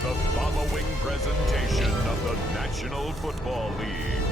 the following presentation of the National Football League.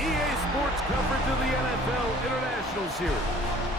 EA Sports coverage of the NFL International Series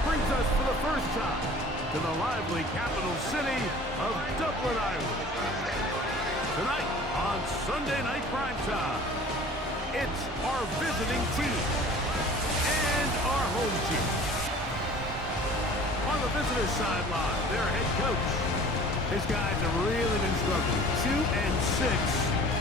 brings us for the first time to the lively capital city of Dublin, Ireland. Tonight on Sunday Night Primetime, it's our visiting team and our home team. On the visitor's sideline, their head coach. His guys have really been struggling. 2-6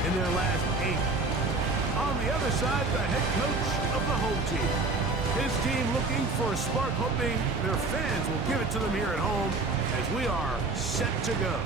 in their last 8. On the other side, the head coach of the home team. His team looking for a spark, hoping their fans will give it to them here at home as we are set to go.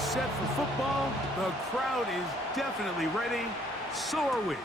Set for football. The crowd is definitely ready. So are we.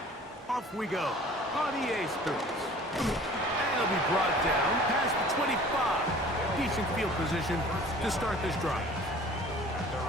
Off we go on EA Sports. And it'll be brought down past the 25. Decent field position to start this drive.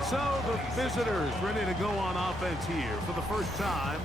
So the visitors ready to go on offense here for the first time.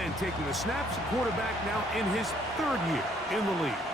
And taking the snaps, quarterback now in his 3rd year in the league.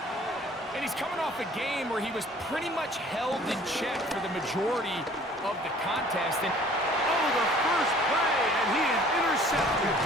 And he's coming off a game where he was pretty much held in check for the majority of the contest. And the first play, and he is intercepted.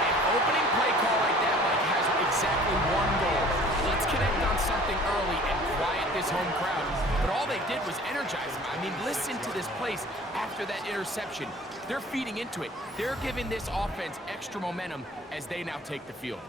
An opening play call like that, Mike, has exactly one goal. Let's connect on something early and quiet this home crowd. But all they did was energize him. I mean, listen to this place after that interception. They're feeding into it. They're giving this offense extra momentum as they now take the field.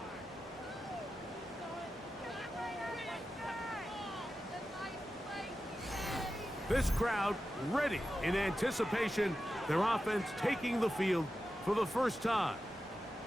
This crowd ready in anticipation, their offense taking the field for the first time.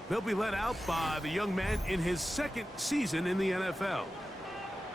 They'll be led out by the young man in his 2nd season in the NFL.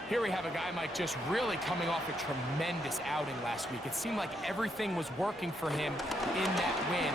Here we have a guy, Mike, just really coming off a tremendous outing last week. It seemed like everything was working for him in that win.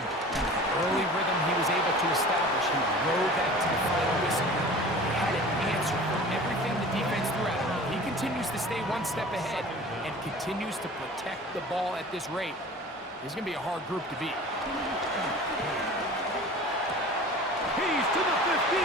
Early rhythm he was able to establish. He rode that to the final whistle. He had an answer for everything the defense threw at him. He continues to stay one step ahead and continues to protect the ball at this rate. This is going to be a hard group to beat. He's to the 15.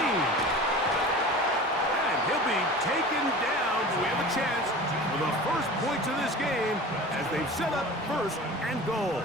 And he'll be taken down. We have a chance for the first points of this game as they've set up 1st and goal.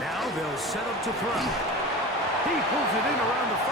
Now they'll set up to throw. He pulls it in around the 5.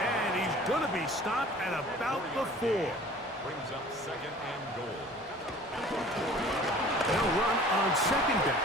And he's going to be stopped at about the 4. Brings up 2nd and goal. They'll run on 2nd down.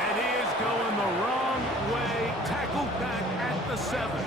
And he is going the wrong way. Tackled back at the 7.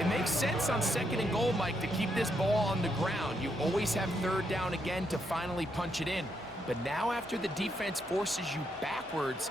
It makes sense on 2nd and goal, Mike, to keep this ball on the ground. You always have 3rd down again to finally punch it in. But now after the defense forces you backwards,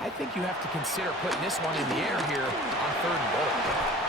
I think you have to consider putting this one in the air here on 3rd and goal.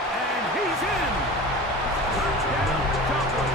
And he's in! Touchdown, Dublin!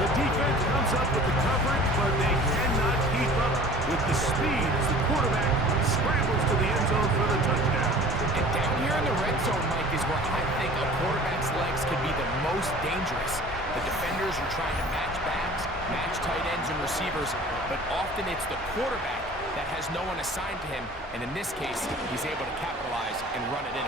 The defense comes up with the coverage, but they cannot keep up with the speed as the quarterback scrambles to the end zone for the touchdown. And down here in the red zone, Mike, is where I think a quarterback's legs can be the most dangerous. The defenders are trying to match backs, match tight ends and receivers, but often it's the quarterback that has no one assigned to him, and in this case, he's able to capitalize and run it in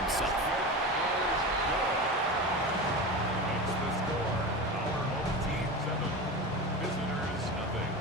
himself. That's the score. Our home team 7, visitors nothing.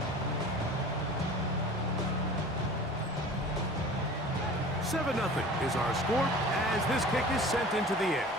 7-0 is our score as this kick is sent into the air.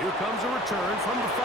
Here comes a return from the 5.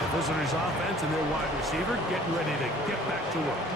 The visitors' offense and their wide receiver getting ready to get back to work.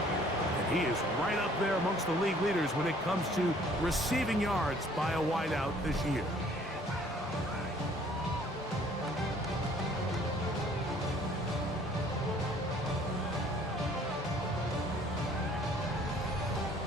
And he is right up there amongst the league leaders when it comes to receiving yards by a wideout this year.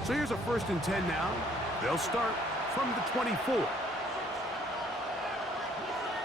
So here's a 1st and 10 now. They'll start from the 24.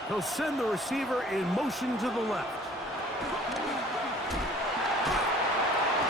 He'll send the receiver in motion to the left.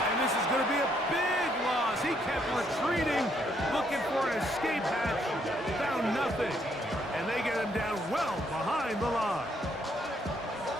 And this is going to be a big loss. He kept retreating, looking for an escape hatch. Found nothing. And they get him down well behind the line.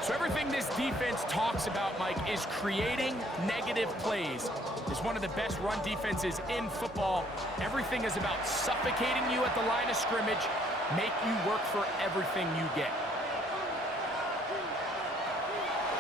So everything this defense talks about, Mike, is creating negative plays. It's one of the best run defenses in football. Everything is about suffocating you at the line of scrimmage, make you work for everything you get.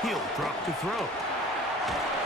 He'll drop to throw.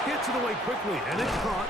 Gets it away quickly, and it's caught.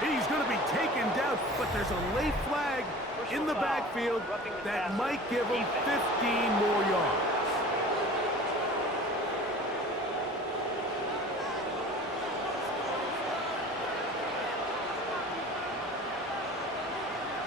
He's going to be taken down, but there's a late flag in the backfield that might give him 15 more yards.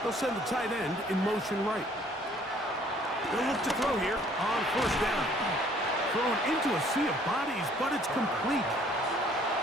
They'll send the tight end in motion right. They'll look to throw here on first down. Thrown into a sea of bodies, but it's complete.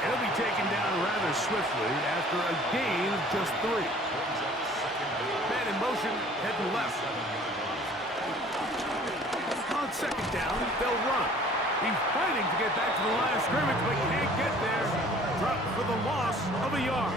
It'll be taken down rather swiftly after a gain of just 3. Man in motion, heading left. On second down, they'll run. He's fighting to get back to the line of scrimmage, but can't get there. Dropped for the loss of a yard.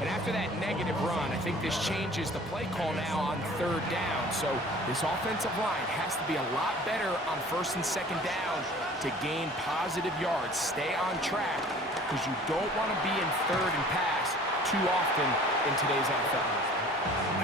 And after that negative run, I think this changes the play call now on third down. So this offensive line has to be a lot better on first and second down to gain positive yards. Stay on track because you don't want to be in third and pass too often in today's NFL.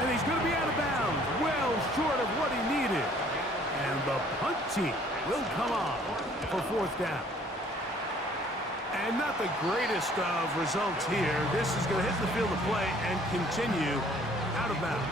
And he's going to be out of bounds, well short of what he needed. And the punt team will come on for fourth down. And not the greatest of results here. This is going to hit the field of play and continue out of bounds.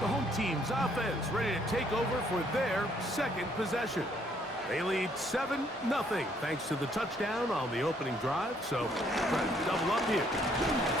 The home team's offense ready to take over for their second possession. They lead 7-0 thanks to the touchdown on the opening drive. So trying to double up here.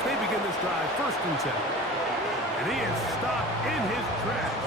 They begin this drive first and 10. And he is stopped in his tracks.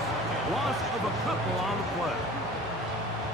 Loss of a couple on the play.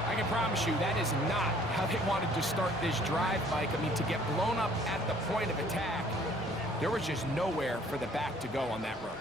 I can promise you that is not how they wanted to start this drive, Mike. I mean, to get blown up at the point of attack, there was just nowhere for the back to go on that run.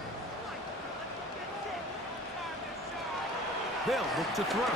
They'll look to throw.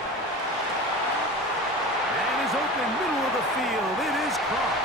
And is open middle of the field. It is caught.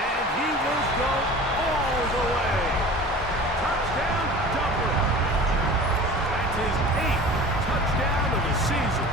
And he will go all the way. Touchdown, Dumper. That's his 8th touchdown of the season.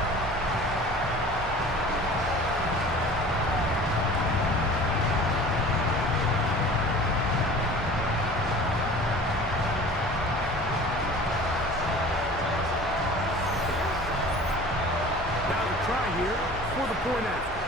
Point after.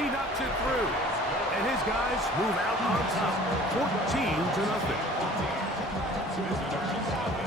He knocks it through, and his guys move out on top, 14-0.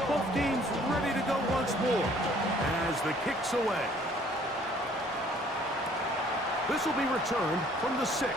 Both teams ready to go once more as the kick's away. This will be returned from the 6.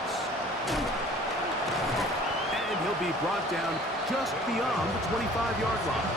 And he'll be brought down just beyond the 25-yard line.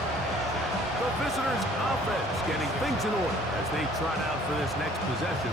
The visitors' offense getting things in order as they trot out for this next possession.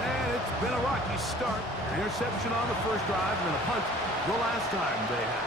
And it's been a rocky start. An interception on the first drive and then a punt the last time they had.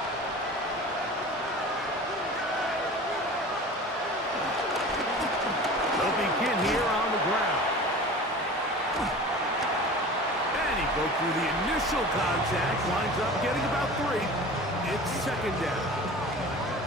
They'll begin here on the ground. And he broke through the initial contact, winds up getting about 3. It's second down.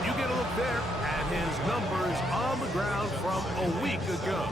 You get a look there at his numbers on the ground from a week ago.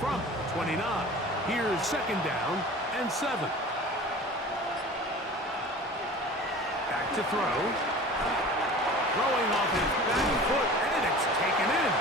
From 29, here's second down and 7. Back to throw. Throwing off his back foot, and it's taken in.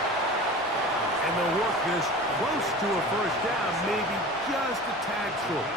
And they'll work this close to a first down, maybe just a tad short.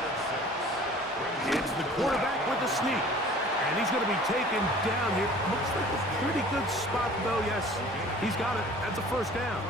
It's the quarterback with the sneak. And he's going to be taken down here. Looks like a pretty good spot, though. Yes, he's got it. That's a first down.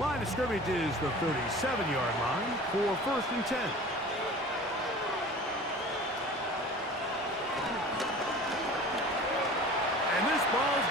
Line of scrimmage is the 37-yard line for first and 10.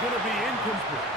going to be incomplete.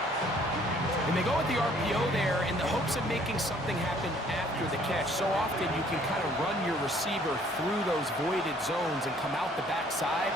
And they go with the RPO there in the hopes of making something happen after the catch. So often you can kind of run your receiver through those voided zones and come out the backside.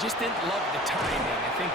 Just didn't love the timing. I think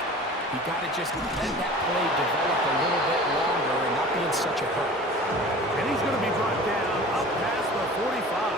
you got to just let that play develop a little bit longer and not be in such a hurry. And he's going to be brought down up past the 45.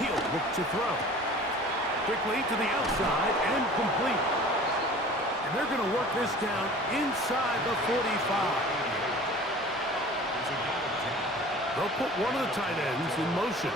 He'll look to throw. Quickly to the outside and complete. And they're going to work this down inside the 45. They'll put one of the tight ends in motion.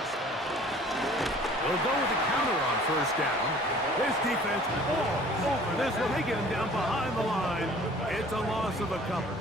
They'll go with the counter on first down. This defense all over this one. They get him down behind the line. It's a loss of a couple.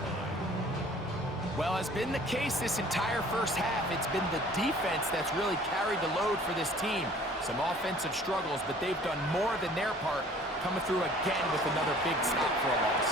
Well, has been the case this entire first half. It's been the defense that's really carried the load for this team. Some offensive struggles, but they've done more than their part, coming through again with another big stop for a loss.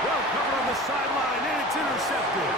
Well covered on the sideline, and it's intercepted.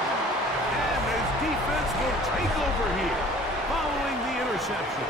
And his defense will take over here, following the interception.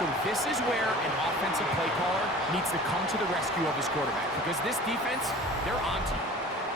So this is where an offensive play caller needs to come to the rescue of his quarterback, because this defense, they're onto you.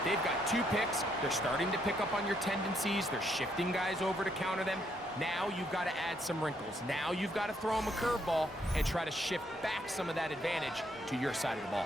They've got 2 picks. They're starting to pick up on your tendencies. They're shifting guys over to counter them. Now you've got to add some wrinkles. Now you've got to throw them a curveball and try to shift back some of that advantage to your side of the ball.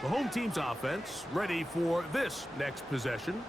The home team's offense ready for this next possession.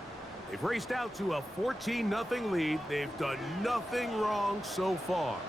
They've raced out to a 14-0 lead. They've done nothing wrong so far.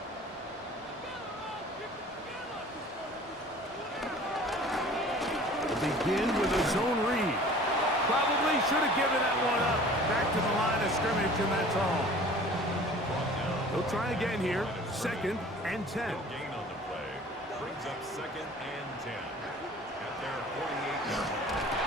They'll begin with a zone read. Probably should have given that one up. Back to the line of scrimmage, and that's all. They'll try again here. 2nd and 10. Gain on the play. Brings up 2nd and 10. At their 48-yard line.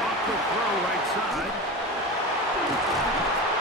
Off the throw right side.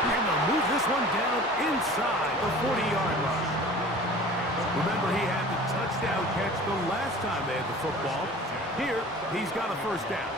And they'll move this one down inside the 40-yard line. Remember, he had the touchdown catch the last time they had the football. Here, he's got a first down.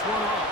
One off.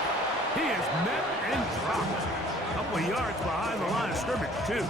He is met and dropped. A couple of yards behind the line of scrimmage, too.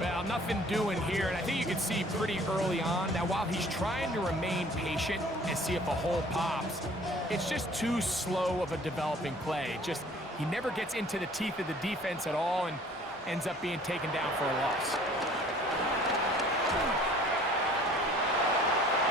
Well, nothing doing here, and I think you can see pretty early on that while he's trying to remain patient and see if a hole pops, it's just too slow of a developing play. He never gets into the teeth of the defense at all and ends up being taken down for a loss.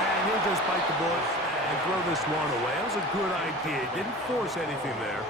And he'll just bite the bullet and throw this one away. That was a good idea. Didn't force anything there.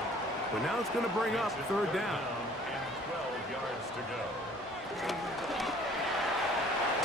But now it's going to bring up 3rd down. And 12 yards to go.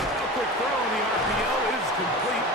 A quick throw on the RPO is complete.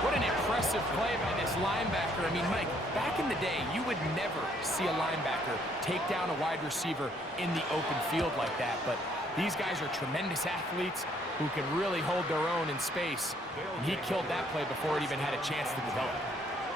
What an impressive play by this linebacker. I mean, Mike, back in the day, you would never see a linebacker take down a wide receiver in the open field like that. But these guys are tremendous athletes who can really hold their own in space. And he killed that play before it even had a chance to develop.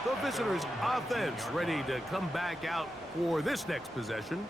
The visitors' offense ready to come back out for this next possession.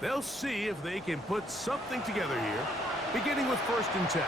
They'll see if they can put something together here, beginning with 1st and 10.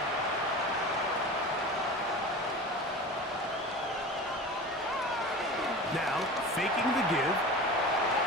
Now, faking the give.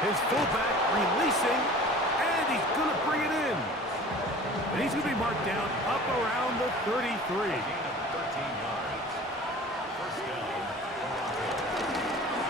His fullback releasing, and he's going to bring it in. And he's going to be marked down up around the 33. Gain of 13 yards. First down.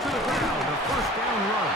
To the ground, a first down run.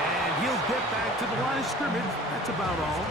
And he'll get back to the line of scrimmage. That's about all.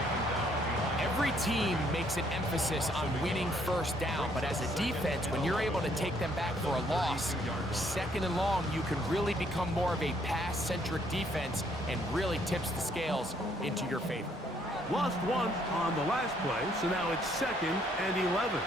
Every team makes an emphasis on winning first down, but as a defense, when you're able to take them back for a loss, 2nd and long, you can really become more of a pass-centric defense and really tips the scales into your favor. Lost one on the last play, so now it's 2nd and 11.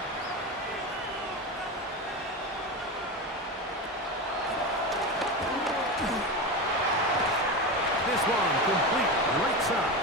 This one complete right side.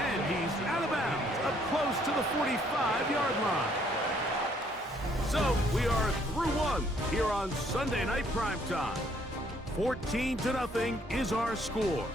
And he's out of bounds, up close to the 45-yard line. So we are through one here on Sunday Night Primetime. 14-0 is our score.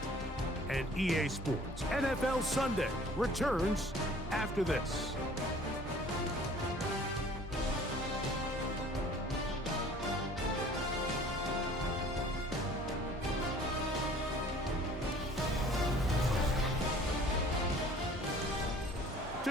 And EA Sports NFL Sunday returns after this.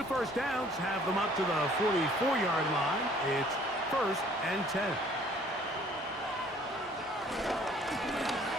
2 first downs have them up to the 44-yard line. It's 1st and 10.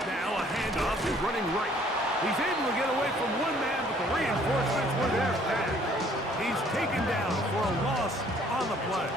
Now a handoff is running right. He's able to get away from one man, but the reinforcements were there fast. He's taken down for a loss on the play.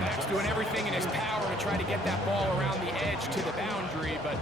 Max doing everything in his power to try to get that ball around the edge to the boundary, but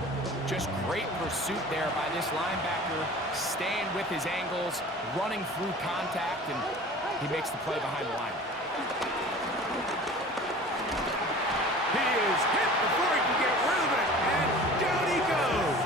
just great pursuit there by this linebacker, staying with his angles, running through contact, and he makes the play behind the line. He is hit before he can get rid of it, and down he goes.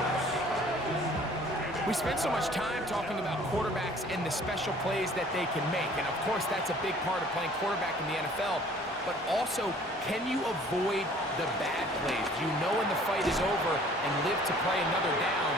We spend so much time talking about quarterbacks and the special plays that they can make, and of course that's a big part of playing quarterback in the NFL, but also, can you avoid the bad plays? Do you know when the fight is over and live to play another down?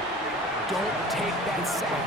Don't take that sack.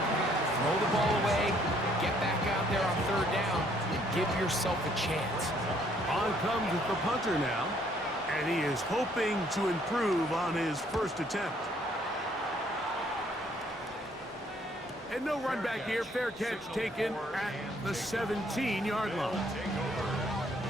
Throw the ball away, get back out there on 3rd down, and give yourself a chance. On comes the punter now, and he is hoping to improve on his first attempt. And no run back here. Fair catch taken at the 17-yard line.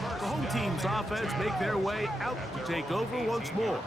The home team's offense make their way out to take over once more.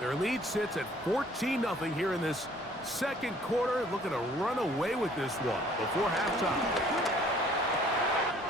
Their lead sits at 14-0 here in this second quarter. Looking to run away with this one before halftime.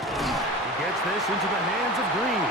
He gets this into the hands of Green.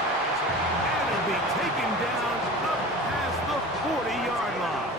And he'll be taken down up past the 40-yard line.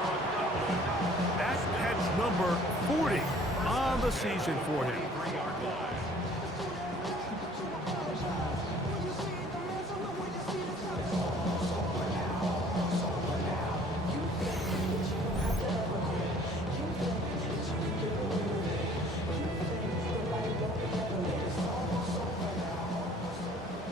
That's catch number 40 on the season for him.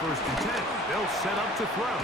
First and 10. They'll set up to throw.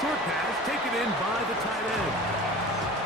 Short pass taken in by the tight end.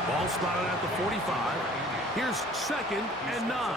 Ball spotted at the 45. Here's 2nd and 9.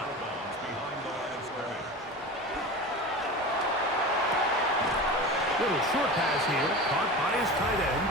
Little short pass here, caught by his tight end.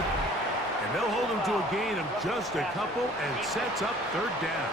And they'll hold him to a gain of just a couple and sets up 3rd down.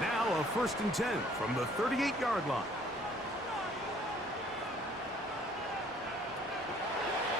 Now a 1st and 10 from the 38-yard line.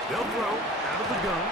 They'll throw out of the gun.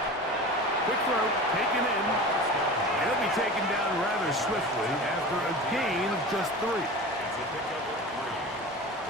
Quick throw, taken in. And he'll be taken down rather swiftly after a gain of just 3. It's a pickup of 3.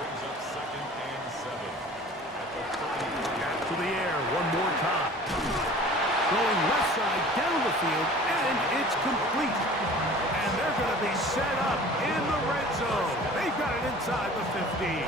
Brings up 2nd and 7. Back to the air one more time. Going left side down the field, and it's complete. And they're going to be set up in the red zone. They've got it inside the 15.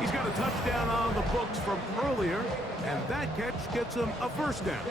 He's got a touchdown on the books from earlier, and that catch gets him a 1st down.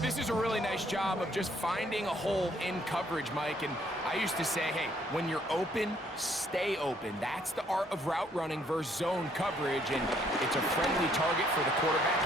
This is a really nice job of just finding a hole in coverage, Mike. And I used to say, hey, when you're open, stay open. That's the art of route running versus zone coverage, and it's a friendly target for the quarterback.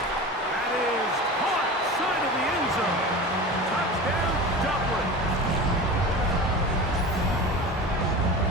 That is caught side of the end zone. Touchdown, Dublin.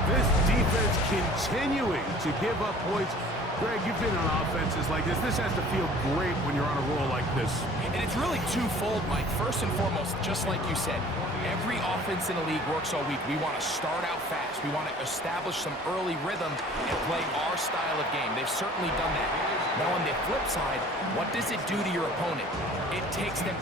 This defense continuing to give up points. Greg, you've been on offenses like this. This has to feel great when you're on a roll like this. And it's really twofold, Mike. First and foremost, just like you said, every offense in the league works all week. We want to start out fast. We want to establish some early rhythm and play our style of game. They've certainly done that. Now, on the flip side, what does it do to your opponent? It takes them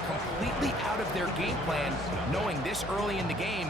completely out of their game plan, knowing this early in the game,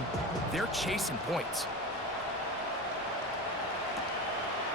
they're chasing points.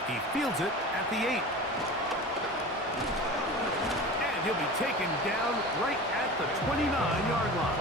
He fields it at the 8. And he'll be taken down right at the 29-yard line.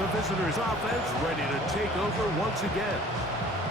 The visitors' offense ready to take over once again.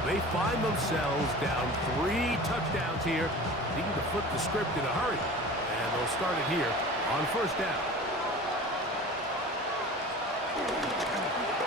They find themselves down 3 touchdowns here, needing to flip the script in a hurry. And they'll start it here on 1st down.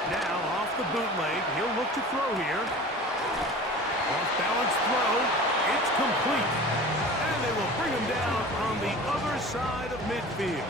Now off the bootleg, he'll look to throw here. Off-balance throw. It's complete. And they will bring him down on the other side of midfield.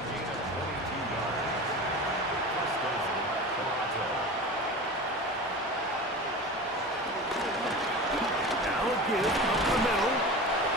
Now a He'll give up the middle.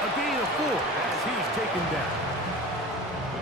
A gain of 4 as he's taken down.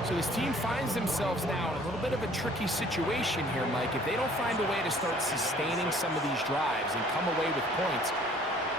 So this team finds themselves now in a little bit of a tricky situation here, Mike. If they don't find a way to start sustaining some of these drives and come away with points,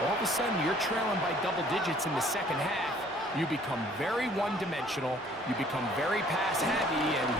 all of a sudden you're trailing by double digits in the second half. You become very one-dimensional, you become very pass-heavy, and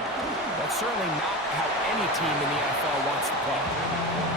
that's certainly not how any team in the NFL wants to play.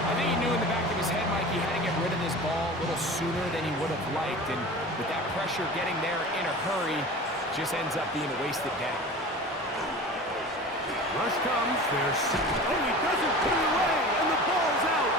I think he knew in the back of his head, Mike, he had to get rid of this ball a little sooner than he would have liked, and with that pressure getting there in a hurry, just ends up being a wasted down. Rush comes, there's... Oh, he doesn't put it away, and the ball's out.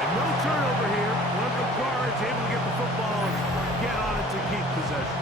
And no turnover here. One of the guards able to get the football and get on it to keep possession.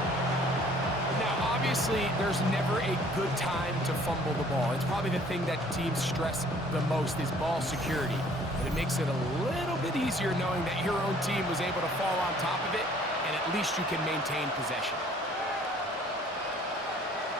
Now, obviously, there's never a good time to fumble the ball. It's probably the thing that teams stress the most is ball security. But it makes it a little bit easier knowing that your own team was able to fall on top of it, and at least you can maintain possession.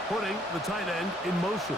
Putting the tight end in motion.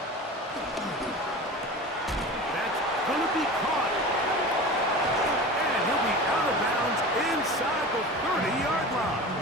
That's going to be caught. And he'll be out of bounds inside the 30-yard line.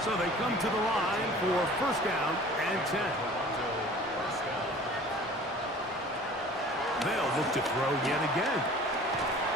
So they come to the line for first down and 10. They'll look to throw yet again.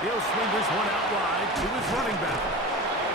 He'll swing this one out wide to his running back.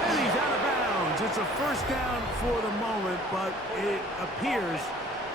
And he's out of bounds. It's a first down for the moment, but it appears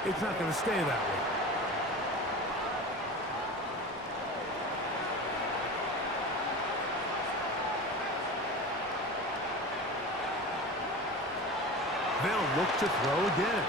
it's not going to stay that way. They'll look to throw again.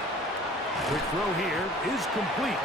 Quick throw here is complete.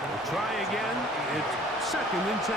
They'll try again. It's second and 10.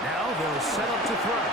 Now they'll set up to throw.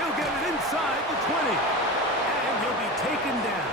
He'll get it inside the 20. And he'll be taken down.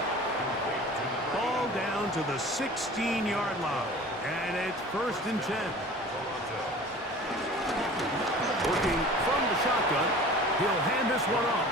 Ball down to the 16-yard line. And it's first and 10. Working from the shotgun, he'll hand this one off.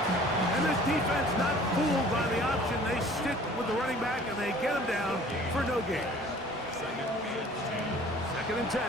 And this defense not fooled by the option. They stick with the running back, and they get him down for no gain. Second and 10.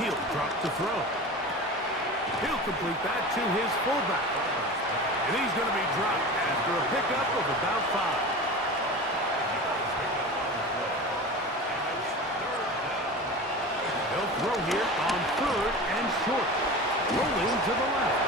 He'll drop to throw. He'll complete that to his fullback. And he's going to be dropped after a pickup of about 5. Throw here on third and short. Rolling to the left.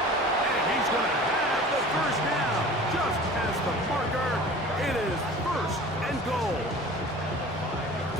And he's going to have the first down. Just past the marker. It is first and goal.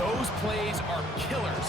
Those plays are killers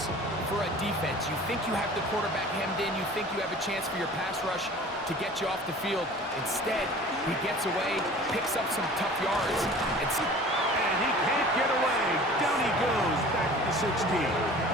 for a defense. You think you have the quarterback hemmed in. You think you have a chance for your pass rush to get you off the field. Instead, he gets away, picks up some tough yards. And he can't get away. Down he goes back to 16.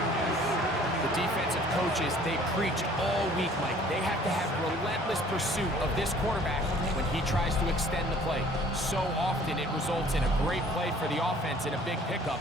The defensive coaches, they preach all week, Mike. They have to have relentless pursuit of this quarterback when he tries to extend the play. So often it results in a great play for the offense and a big pickup.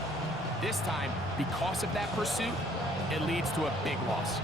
This time, because of that pursuit, it leads to a big loss.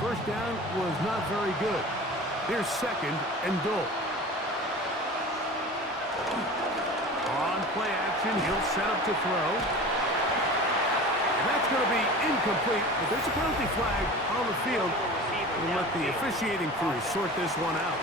First down was not very good. Here's second and goal. On play action, he'll set up to throw. And that's going to be incomplete, but there's a penalty flag on the field. We'll let the officiating crew sort this one out.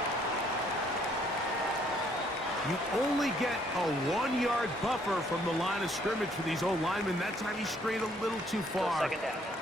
You only get a 1-yard buffer from the line of scrimmage for these old linemen. That time he strayed a little too far,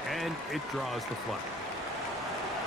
and it draws the flag.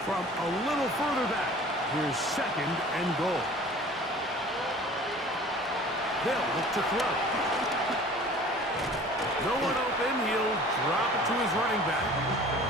From a little further back, here's second and goal. They'll look to throw. No one open. He'll drop it to his running back.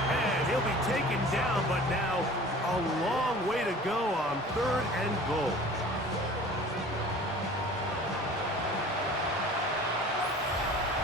And he'll be taken down, but now a long way to go on third and goal.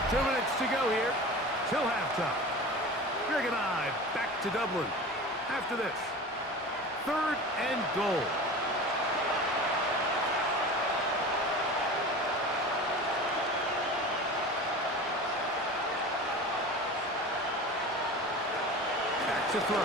Two minutes to go here till halftime. Greg and I back to Dublin after this. Third and goal. Back to throw.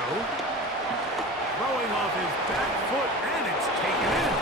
Throwing off his back foot, and it's taken in.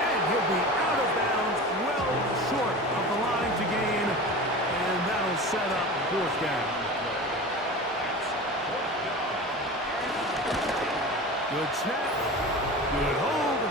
And he'll be out of bounds, well short of the line to gain, and that'll set up fourth down. Good snap, good hold,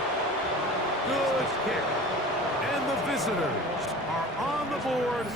good kick. And the visitors are on the board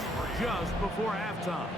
just before halftime.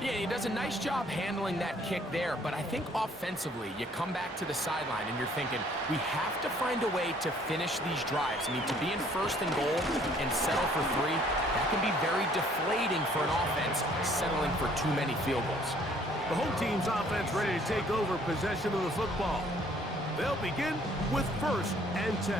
Yeah, he does a nice job handling that kick there, but I think offensively, you come back to the sideline and you're thinking, we have to find a way to finish these drives. I mean, to be in first and goal and settle for 3, that can be very deflating for an offense settling for too many field goals. The home team's offense ready to take over possession of the football. They'll begin with 1st and 10.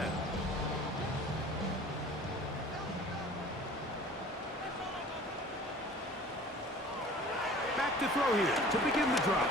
To throw here to begin the drop.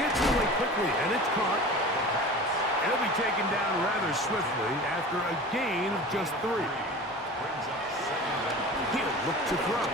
Gets it away quickly, and it's caught. It'll be taken down rather swiftly after a gain of just 3. He'll look to throw.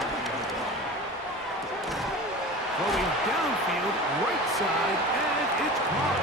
Throwing downfield, right side, and it's caught.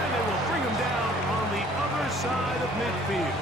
And they will bring him down on the other side of midfield.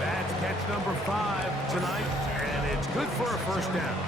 That's catch number 5 tonight, and it's good for a first down.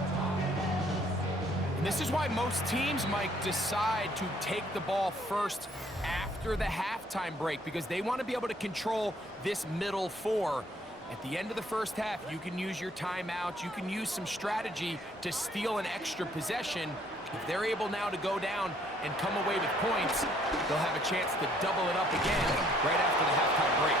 This is why most teams might decide to take the ball first after the halftime break, because they want to be able to control this middle 4. At the end of the first half, you can use your timeout, you can use some strategy to steal an extra possession. If they're able now to go down and come away with points, they'll have a chance to double it up again right after the halftime break.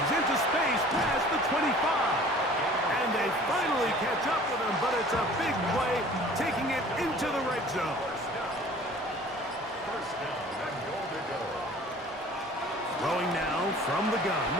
He's into space past the 25. And they finally catch up with him, but it's a big play, taking it into the red zone. First down and goal to go. Throwing now from the gun.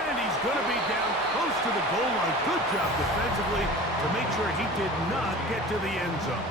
And he's going to be down close to the goal line. Good job defensively to make sure he did not get to the end zone.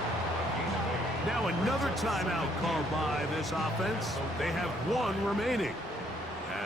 Now another timeout called by this offense. They have 1 remaining,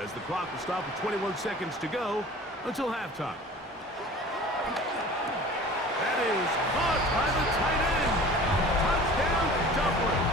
as the clock will stop with 21 seconds to go until halftime. That is caught by the tight end. Touchdown, Dublin.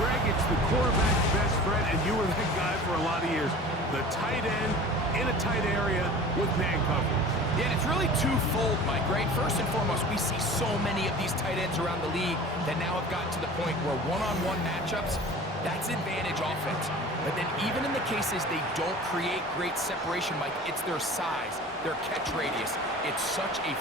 Greg, it's the quarterback's best friend, and you were that guy for a lot of years. The tight end in a tight area with man coverage. Yeah, and it's really twofold, Mike, right? First and foremost, we see so many of these tight ends around the league that now have gotten to the point where one-on-one matchups, that's advantage offense. But then even in the cases they don't create great separation, Mike, it's their size, their catch radius. It's such a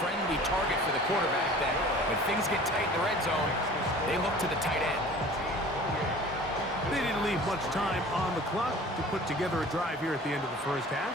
friendly target for the quarterback that when things get tight in the red zone, they look to the tight end. They didn't leave much time on the clock to put together a drive here at the end of the first half.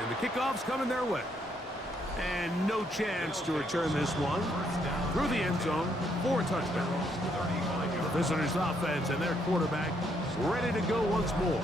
And the kickoff's coming their way. And no chance to return this one through the end zone for a touchdown. The visitors' offense and their quarterback ready to go once more.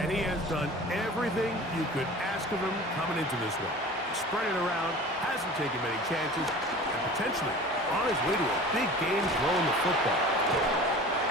And he has done everything you could ask of him coming into this one. Spread it around, hasn't taken many chances, and potentially on his way to a big game throwing the football.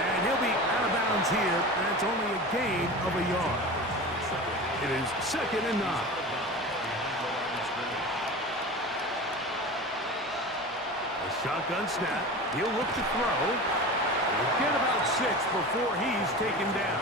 And he'll be out of bounds here, and it's only a gain of a yard. It is 2nd and 9. A shotgun snap. He'll look to throw. He'll get about 6 before he's taken down.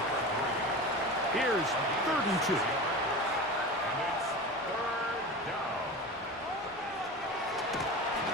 Here's 3rd and 2. And it's 3rd down.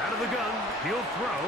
Out of the gun. He'll throw.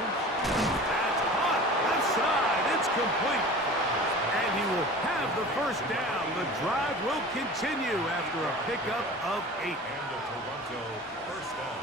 That's caught. Left side. It's complete. And he will have the first down. The drive will continue after a pickup of 8. And the Toronto first down.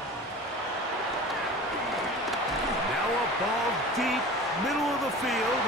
Now a ball deep, middle of the field.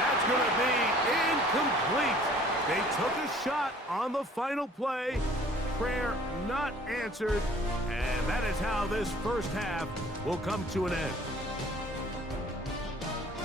That's going to be incomplete. They took a shot on the final play. Prayer not answered. And that is how this first half will come to an end.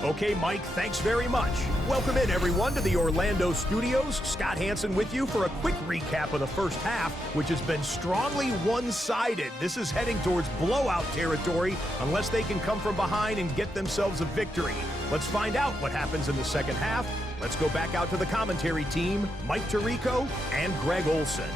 Okay, Mike, thanks very much. Welcome in, everyone, to the Orlando studios. Scott Hansen with you for a quick recap of the first half, which has been strongly one-sided. This is heading towards blowout territory unless they can come from behind and get themselves a victory. Let's find out what happens in the second half. Let's go back out to the commentary team, Mike Tirico and Greg Olson.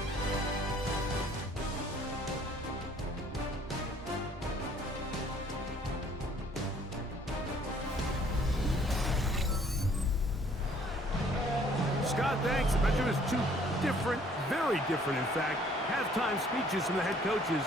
Scott, thanks. I bet there was two different, very different, in fact, halftime speeches from the head coaches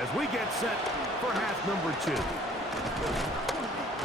as we get set for half number 2.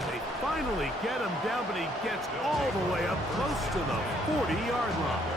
They finally get him down, but he gets all the way up close to the 40-yard line.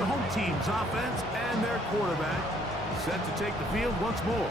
The home team's offense and their quarterback set to take the field once more.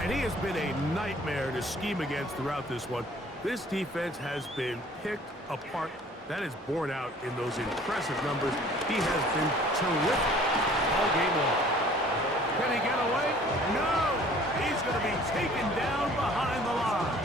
And he has been a nightmare to scheme against throughout this one. This defense has been picked apart. That is borne out in those impressive numbers. He has been terrific all game long. Can he get away? No! He's going to be taken down behind the line.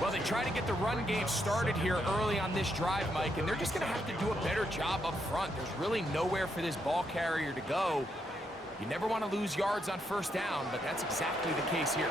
Well, they try to get the run game started here early on this drive, Mike, and they're just going to have to do a better job up front. There's really nowhere for this ball carrier to go. You never want to lose yards on first down, but that's exactly the case here.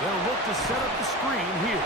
They'll look to set up the screen here.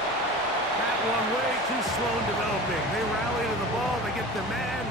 That one way too slow in developing. They rally to the ball, they get the man,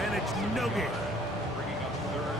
and it's no gain.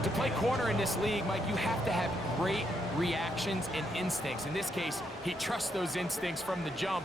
To play corner in this league, Mike, you have to have great reactions and instincts. In this case, he trusts those instincts from the jump,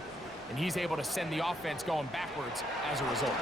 and he's able to send the offense going backwards as a result.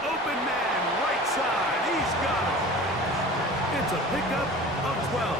Open man, right side, he's got it. It's a pickup of 12,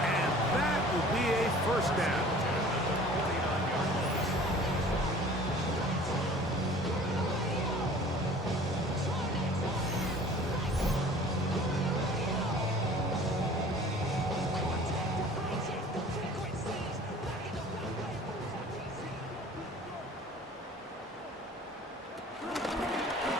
and that will be a first down.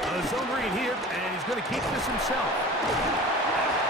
A zone read here, and he's going to keep this himself.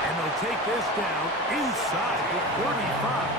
And they'll take this down inside the 35.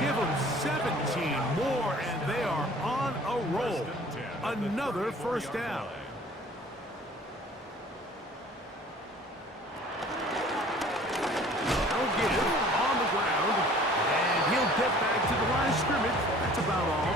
Give them 17 more, and they are on a roll. Another first down. They'll get him on the ground, and he'll get back to the line of scrimmage. That's about all.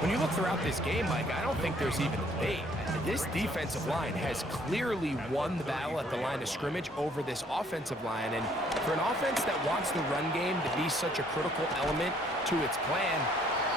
When you look throughout this game, Mike, I don't think there's even a debate. This defensive line has clearly won the battle at the line of scrimmage over this offensive line. And for an offense that wants the run game to be such a critical element to its plan,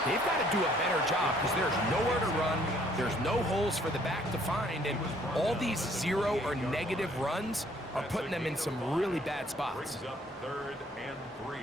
they've got to do a better job because there's nowhere to run. There's no holes for the back to find. And all these zero or negative runs are putting them in some really bad spots. Third and 3.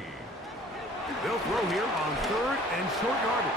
They'll throw here on third and short yardage.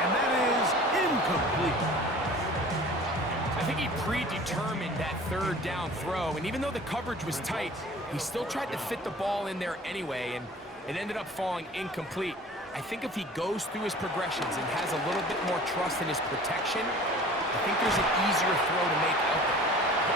And that is incomplete. I think he predetermined that third down throw, and even though the coverage was tight, he still tried to fit the ball in there anyway, and it ended up falling incomplete. I think if he goes through his progressions and has a little bit more trust in his protection, I think there's an easier throw to make out there.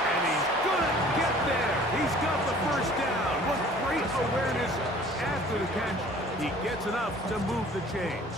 And he's gonna get there. He's got the first down. What great awareness after the catch. He gets enough to move the chains.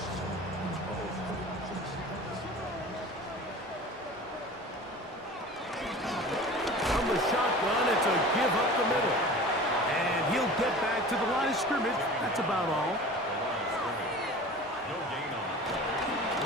From the shotgun, it's a give up the middle. And he'll get back to the line of scrimmage. That's about all.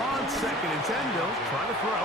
On second and 10, they'll try to throw.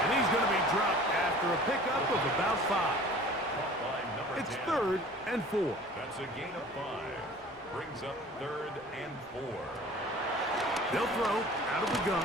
And he's going to be dropped after a pickup of about 5. It's third and 4. That's a gain of 5. Brings up third and 4. They'll throw out of the gun.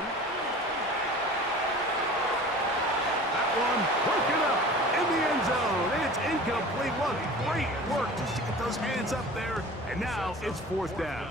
That one broken up in the end zone. It's incomplete. What great work just to get those hands up there. And now it's fourth down.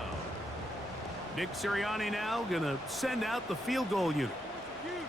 Nick Sirianni now going to send out the field goal unit.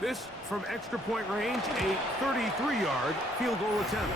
This from extra point range, a 33-yard field goal attempt.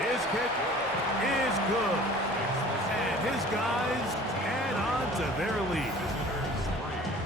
His kick is good. And his guys add on to their lead.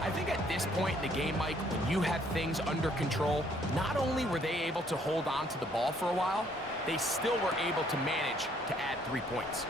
I think at this point in the game, Mike, when you have things under control, not only were they able to hold on to the ball for a while, they still were able to manage to add 3 points.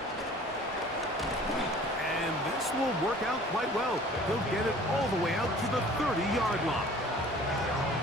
And this will work out quite well. He'll get it all the way out to the 30-yard line.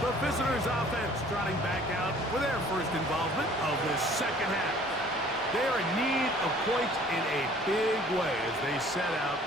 The visitors' offense trotting back out with their first involvement of the second half. They're in need of points in a big way as they set out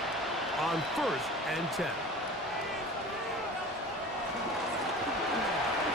on first and 10.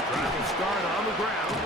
Drive will start on the ground,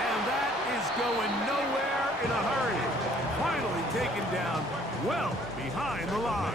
and that is going nowhere in a hurry. Finally taken down well behind the line.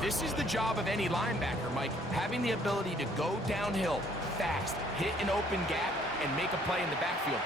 This is the job of any linebacker, Mike, having the ability to go downhill, fast, hit an open gap, and make a play in the backfield.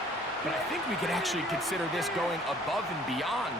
But I think we could actually consider this going above and beyond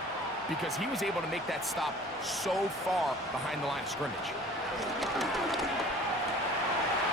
because he was able to make that stop so far behind the line of scrimmage.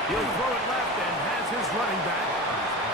He'll throw it left and has his running back.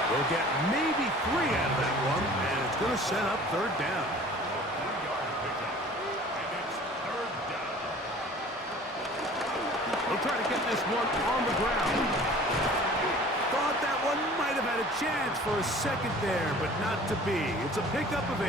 We'll get maybe 3 out of that one, and it's going to set up third down. 3-yard pickup. And it's third down. We'll try to get this one on the ground. Thought that one might have had a chance for a second there, but not to be. It's a pickup of 8,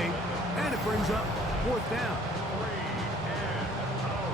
and it brings up fourth down. 3 and out.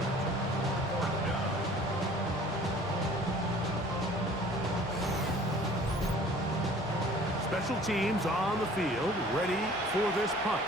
Fourth down. Special teams on the field, ready for this punt.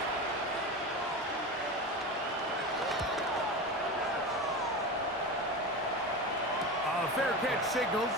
A fair catch signal,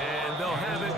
and they'll have it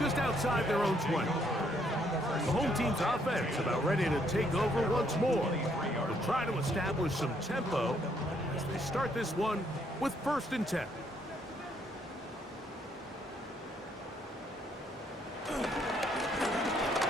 just outside their own 20. The home team's offense about ready to take over once more. They'll try to establish some tempo as they start this one with 1st and 10.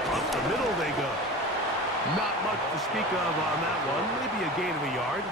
Up the middle they go. Not much to speak of on that one. Maybe a gain of a yard.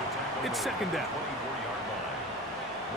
It's 2nd down. 24-yard line.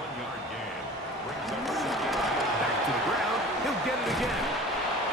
1-yard gain. Brings up second down. Back to the ground. He'll get it again.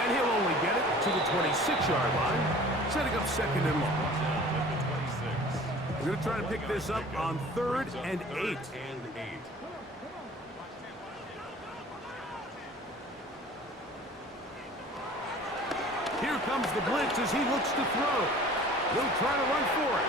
And he'll only get it to the 26-yard line, setting up 2nd and long. At the 26. We're going to try to pick this up on 3rd and 8. And 8. Here comes the blitz as he looks to throw. He'll try to run for it.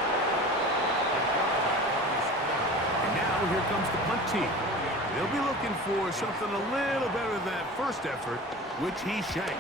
And now here comes the punt team. They'll be looking for something a little better than that first effort, which he shanked.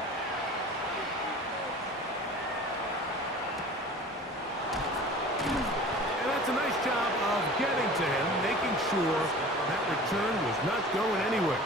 And that's a nice job of getting to him, making sure that return was not going anywhere.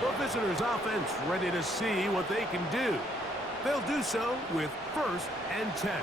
The visitors' offense ready to see what they can do. They'll do so with 1st and 10.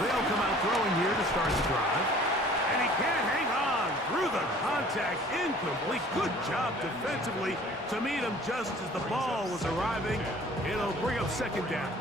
They'll come out throwing here to start the drive. And he can't hang on through the contact. Incomplete. Good job defensively to meet him just as the ball was arriving. It'll bring up 2nd down.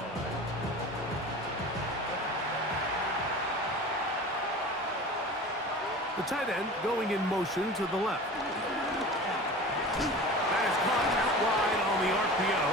The tight end going in motion to the left. That is caught out wide on the RPO.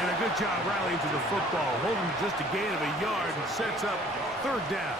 And a good job rallying to the football. Holding just a gain of a yard and sets up 3rd down.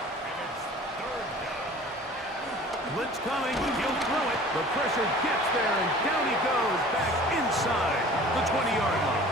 Blitz coming. He'll throw it. The pressure gets there, and down he goes back inside the 20-yard line.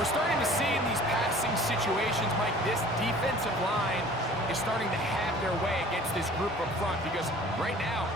We're starting to see in these passing situations, Mike, this defensive line is starting to have their way against this group up front because right now,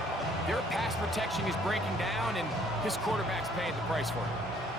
their pass protection is breaking down, and his quarterback's paying the price for it.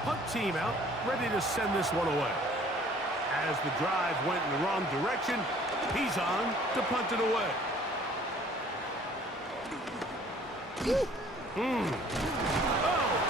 Punt team out, ready to send this one away. As the drive went in the wrong direction, he's on to punt it away. Oh,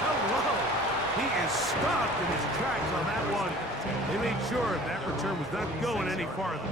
hello. He is stopped in his tracks on that one. They made sure that return was not going any farther.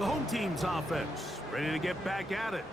The home team's offense ready to get back at it.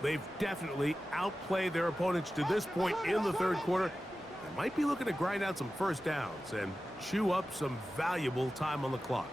They've definitely outplayed their opponents to this point in the 3rd quarter. They might be looking to grind out some first downs and chew up some valuable time on the clock.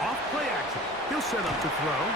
Off play action. He'll set up to throw.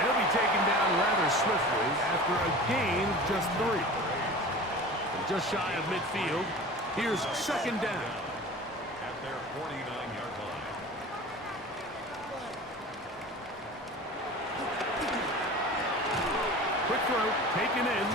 And he'll be taken down rather swiftly after a gain of just 3. And just shy of midfield, here's 2nd down. At their 49-yard line. Quick throw, taken in.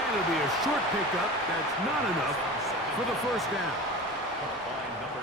And it'll be a short pickup. That's not enough for the 1st down.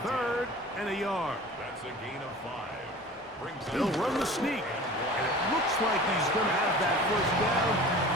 3rd and a yard. That's a gain of 5. Brings They'll run the sneak. And it looks like he's going to have that 1st down.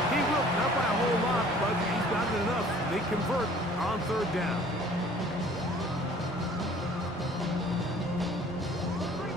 He will, not by a whole lot, but he's got it enough. They convert on 3rd down.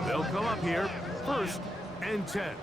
They'll come up here, 1st and 10.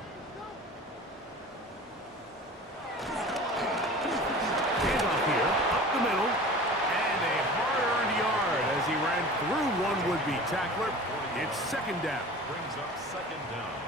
Handoff here, up the middle, and a hard-earned yard as he ran through one would-be tackler. It's 2nd down. brings up 2nd down.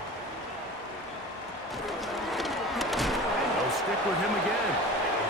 stick with him again.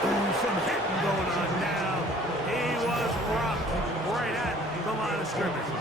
Ooh, some hitting going on now. He was rocked right at the line of scrimmage.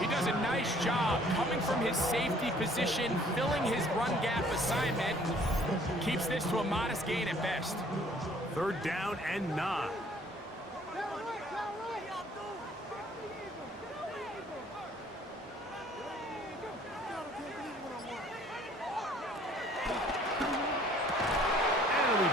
He does a nice job coming from his safety position, filling his run gap assignment, keeps this to a modest gain at best. 3rd down and 9.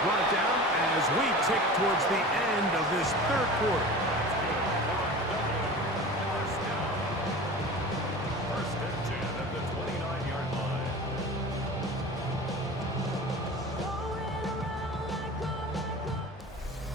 Brought down as we tick towards the end of this 3rd quarter. First and 10 at the 29-yard line.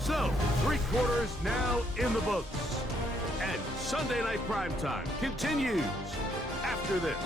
So, 3 quarters now in the books. And Sunday Night Primetime continues after this.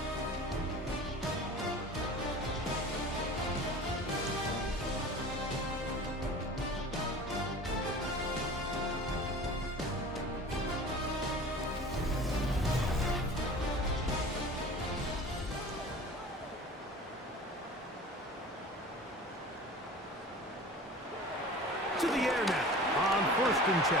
To the air now on 1st and 10.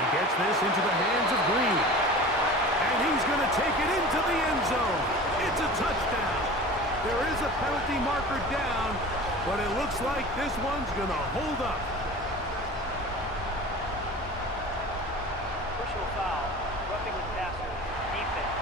He gets this into the hands of Green. And he's going to take it into the end zone. It's a touchdown. There is a penalty marker down, but it looks like this one's going to hold up. Personal foul, roughing the passer, defense.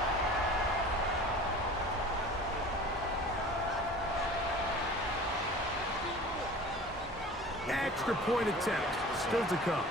Extra point attempt still to come.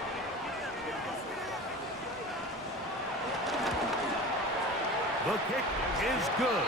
The kick is good.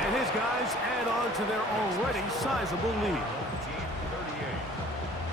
And his guys add on to their already sizable lead.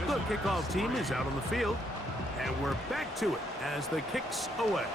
The kickoff team is out on the field. And we're back to it as the kick's away.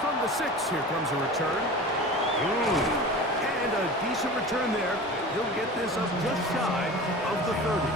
From the 6, here comes a return. And a decent return there. He'll get this up just shy of the 30.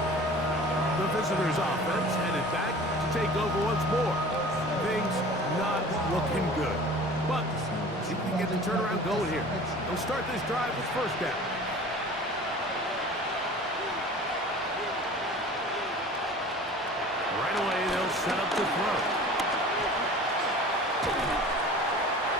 The visitors' offense headed back to take over once more. Things not looking good. But see if we can get the turnaround going here. They'll start this drive with 1st down. Right away, they'll set up to throw.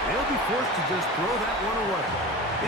They'll be forced to just throw that one away.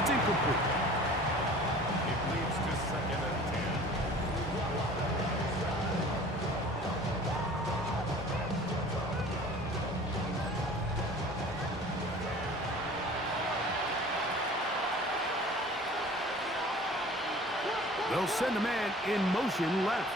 It's incomplete. It leads to 2nd and 10. They'll send a man in motion left.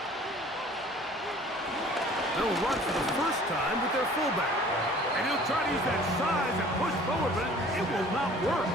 They'll run for the first time with their fullback. And he'll try to use that size and push forward, but it will not work.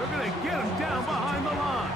They're going to get him down behind the line.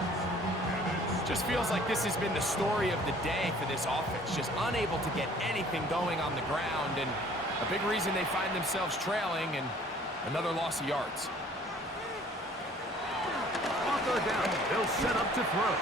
Just feels like this has been the story of the day for this offense. Just unable to get anything going on the ground, and a big reason they find themselves trailing and another loss of yards. On 3rd down, they'll set up to throw.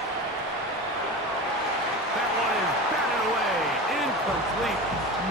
That one is batted away. Incomplete.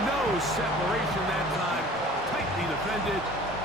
No separation that time. Tightly defended.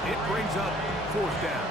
It brings up 4th down.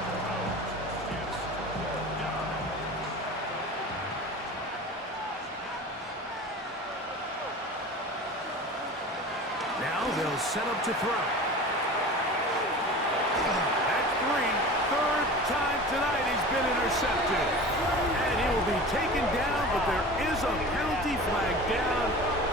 Now they'll set up to throw. That's 3. 3rd time tonight he's been intercepted. And he will be taken down, but there is a penalty flag down.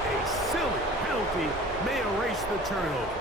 A silly penalty may erase the turnover.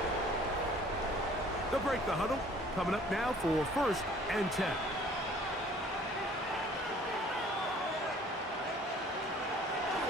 They'll break the huddle. Coming up now for 1st and 10.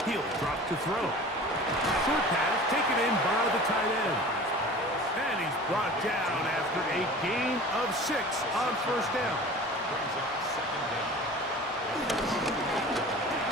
He'll drop to throw. Short pass taken in by the tight end. And he's brought down after a gain of 6 on 1st down.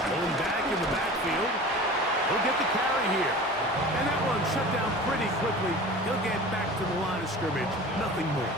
Pulling back in the backfield. He'll get the carry here. And that one shut down pretty quickly. He'll get back to the line of scrimmage. Nothing more.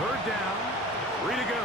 3rd down. 3 to go.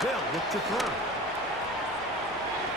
They'll look to throw.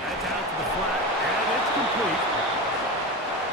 That's out to the flat, and it's complete.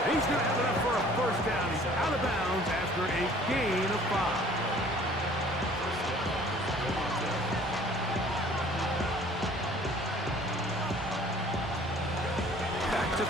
He's going to have enough for a 1st down. He's out of bounds after a gain of 5.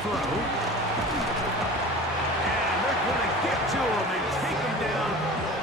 throw. And they're going to get to him and take him down,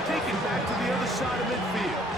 take it back to the other side of midfield.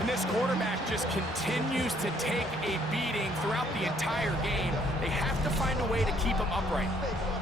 And this quarterback just continues to take a beating throughout the entire game. They have to find a way to keep him upright.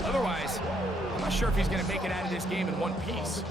Otherwise, I'm not sure if he's going to make it out of this game in one piece.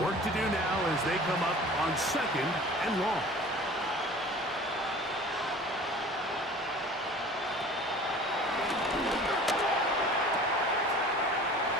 Work to do now as they come up on 2nd and long.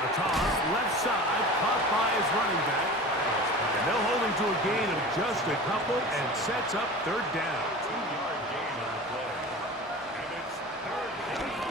A toss, left side, caught by his running back. And they'll hold him to a gain of just a couple and sets up 3rd down. 2-yard gain on the play. And it's 3rd down.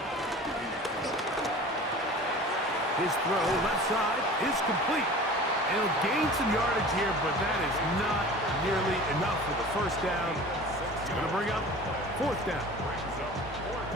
His throw, left side, is complete. And he'll gain some yardage here, but that is not nearly enough for the 1st down. It's going to bring up 4th down.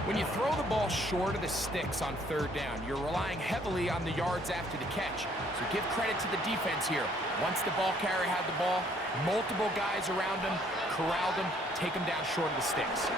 When you throw the ball short of the sticks on 3rd down, you're relying heavily on the yards after the catch. So give credit to the defense here. Once the ball carrier had the ball, multiple guys around him, corralled him, take him down short of the sticks.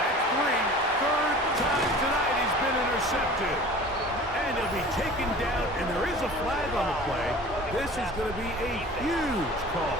That's 3. 3rd time tonight he's been intercepted. And he'll be taken down, and there is a flag on the play. This is going to be a huge call.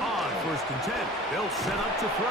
On 1st and 10, they'll set up to throw. A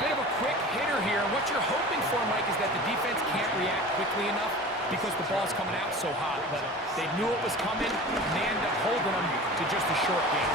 bit of a quick hitter here, and what you're hoping for, Mike, is that the defense can't react quickly enough because the ball's coming out so hot. But they knew it was coming, and they ended up holding them to just a short gain.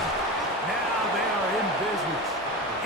Now they are in business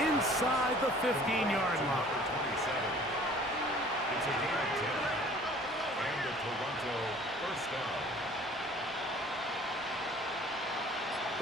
inside the 15-yard line. 27. It's a gain of 10. And a Toronto 1st down.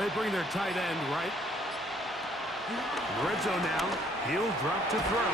They bring their tight end right. Red zone now. He'll drop to throw.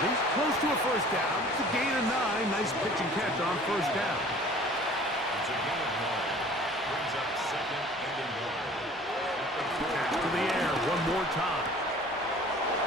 He's close to a 1st down. It's a gain of 9. Nice pitch and catch on 1st down. It's a gain of 9. Brings up 2nd and 1. Back to the air one more time.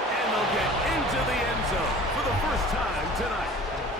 And they'll get into the end zone for the 1st time tonight.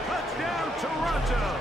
Touchdown, Toronto!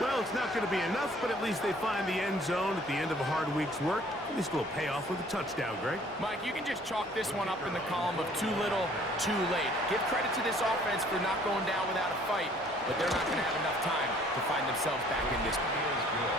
Well, it's not going to be enough, but at least they find the end zone at the end of a hard week's work. At least a little payoff with a touchdown, Greg. Mike, you can just chalk this one up in the column of too little, too late. Give credit to this offense for not going down without a fight, but they're not going to have enough time to find themselves back in this one. Feels good.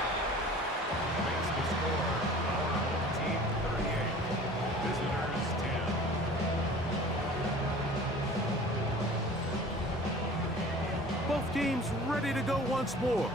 Makes the score. Our home team 38. Visitors 10. Both teams ready to go once more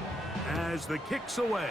as the kick's away.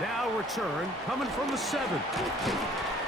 Now return coming from the 7.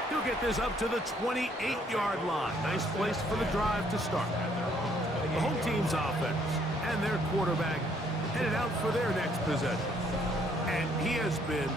He'll get this up to the 28-yard line. Nice place for the drive to start. The home team's offense and their quarterback headed out for their next possession. And he has been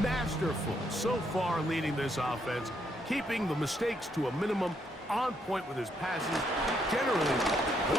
masterful so far leading this offense, keeping the mistakes to a minimum, on point with his passes, generally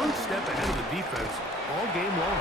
one step ahead of the defense all game long.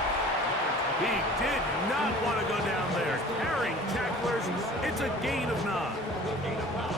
He did not want to go down there. Carrying tacklers, it's a gain of 9. Gain of 9.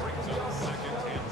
Brings up 2nd and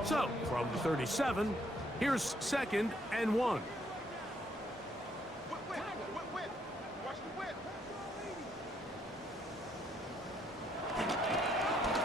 10. So, from the 37, here's 2nd and 1.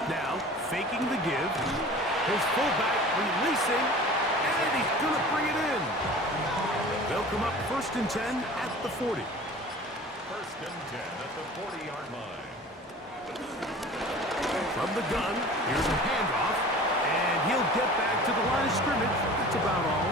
Now, faking the give. His fullback releasing, and he's going to bring it in. They'll come up 1st and 10 at the 40. 1st and 10 at the 40-yard line. From the gun, here's a handoff, and he'll get back to the line of scrimmage. That's about all.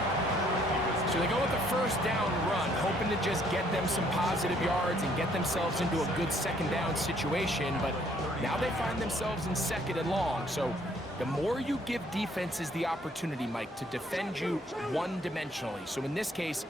So they go with the 1st down run, hoping to just get them some positive yards and get themselves into a good 2nd down situation, but now they find themselves in 2nd and long. So the more you give defenses the opportunity, Mike, to defend you one-dimensionally. So in this case,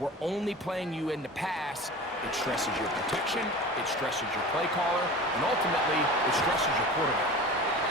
we're only playing you in the pass. It stresses your protection, it stresses your play caller, and ultimately, it stresses your quarterback.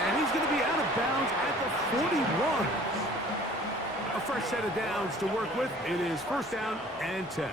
And he's going to be out of bounds at the 41. A fresh set of downs to work with. It is 1st down and 10.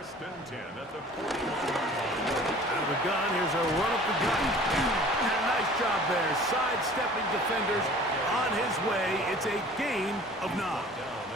First and 10 at the 41-yard line. Out of the gun, here's a run up the gut. And a nice job there, sidestepping defenders on his way. It's a gain of 9. Down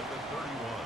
at the 31.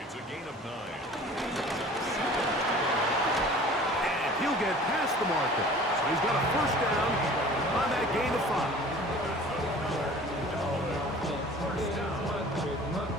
It's a gain of 9. And he'll get past the marker. So he's got a first down on that gain of 5.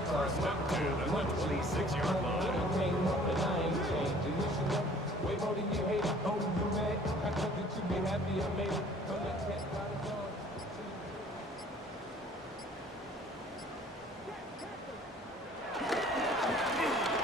First and 10 at the 26-yard line.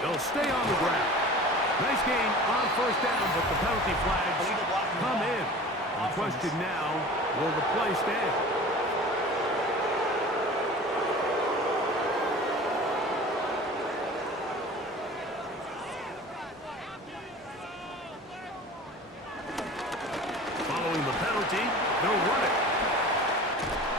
They'll stay on the ground. Nice game on first down, but the penalty flags come in. The question now, will the play stand? Following the penalty, they'll run it.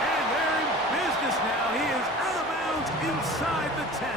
And they're in business now. He is out of bounds inside the 10.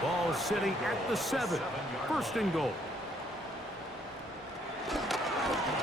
Ball sitting at the 7. First and goal.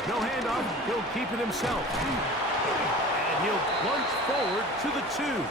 No handoff. He'll keep it himself. And he'll plunge forward to the 2.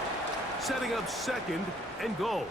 Setting up second and goal.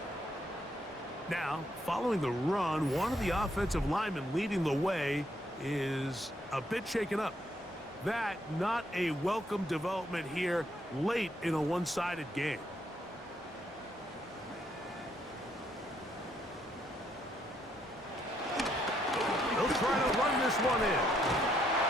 Now, following the run, one of the offensive linemen leading the way is a bit shaken up. That not a welcome development here late in a one-sided game. He'll try to run this one in.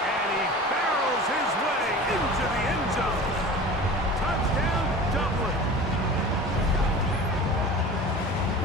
And he barrels his way into the end zone. Touchdown, Dublin.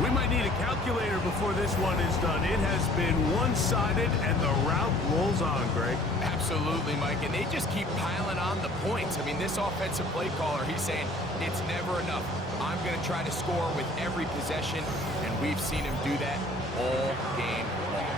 We might need a calculator before this one is done. It has been one-sided, and the route rolls on, Greg. Absolutely, Mike, and they just keep piling on the points. I mean, this offensive play caller, he's saying it's never enough. I'm going to try to score with every possession, and we've seen him do that all game long.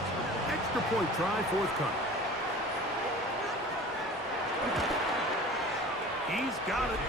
Extra point try forthcoming. He's got it,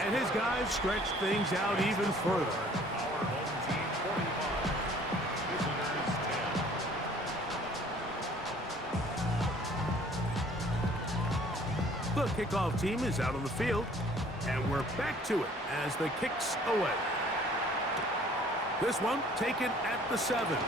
and his guys stretch things out even further. Our home team 45. Visitors 10. The kickoff team is out on the field, and we're back to it as the kicks away. This one taken at the 7.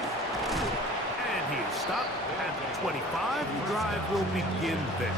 And he is stopped at the 25. The drive will begin there.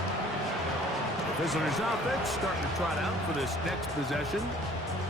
The visitors' offense starting to trot out for this next possession.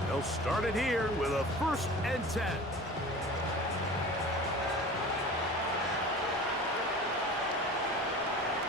They'll start it here with a first and 10.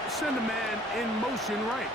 Send a man in motion right.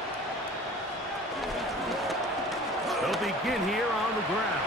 They'll begin here on the ground.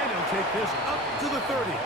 And he'll take this up to the 30.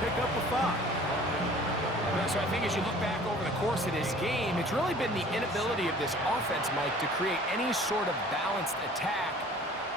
Pick up a 5. So I think as you look back over the course of this game, it's really been the inability of this offense, Mike, to create any sort of balanced attack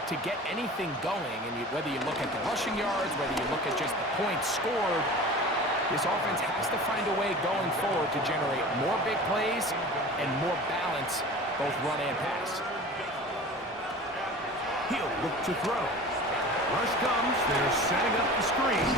to get anything going. And whether you look at the rushing yards, whether you look at just the points scored, this offense has to find a way going forward to generate more big plays and more balance, both run and pass. He'll look to throw. Rush comes. They're setting up the screen.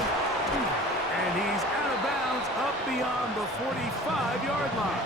And he's out of bounds up beyond the 45-yard line.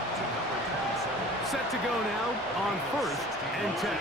Set to go now on first and 10.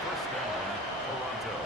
First down, Toronto.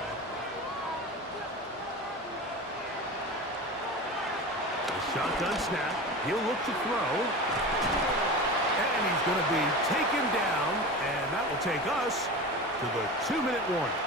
The shotgun snap. He'll look to throw. And he's going to be taken down. And that will take us to the 2-minute warning.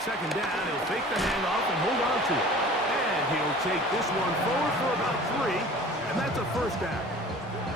Second down, he'll fake the handoff and hold on to it. And he'll take this one forward for about 3, and that's a first down.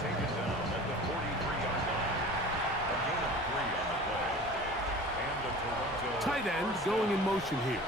Taken down at the 43-yard line. A gain of 3 on the play. And the Toronto Tight end going in motion here.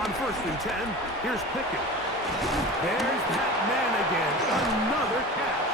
On first and 10, here's Pickett. There's that man again. Another catch.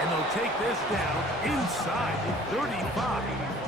And they'll take this down inside the 35.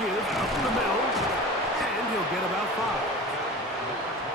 Give up the middle, and he'll get about 5.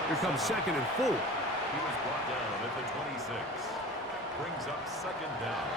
Here comes second and 4. He was brought down at the 26. brings up second down.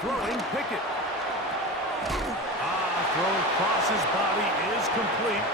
Throwing Pickett. Throw across his body is complete.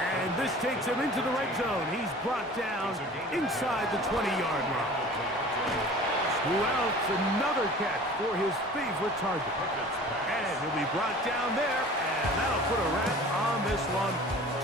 And this takes him into the red zone. He's brought down inside the 20-yard line. Who else? Another catch for his favorite target. And he'll be brought down there, and that'll put a wrap on this one.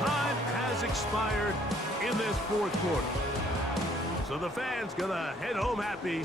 Time has expired in this fourth quarter. So the fans gonna head home happy.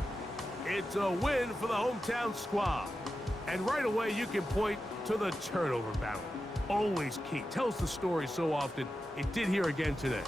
It's a win for the hometown squad. And right away, you can point to the turnover battle. Always key. Tells the story so often. It did here again today.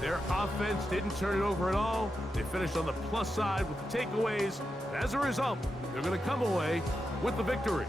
Their offense didn't turn it over at all. They finished on the plus side with the takeaways. As a result, they're going to come away with the victory.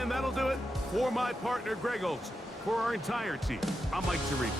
And that'll do it for my partner, Greg Olson. For our entire team, I'm Mike Tirico.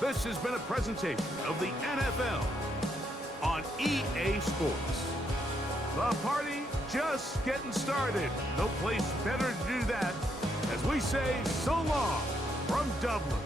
This has been a presentation of the NFL on EA Sports. The party just getting started. No place better to do that as we say so long from Dublin.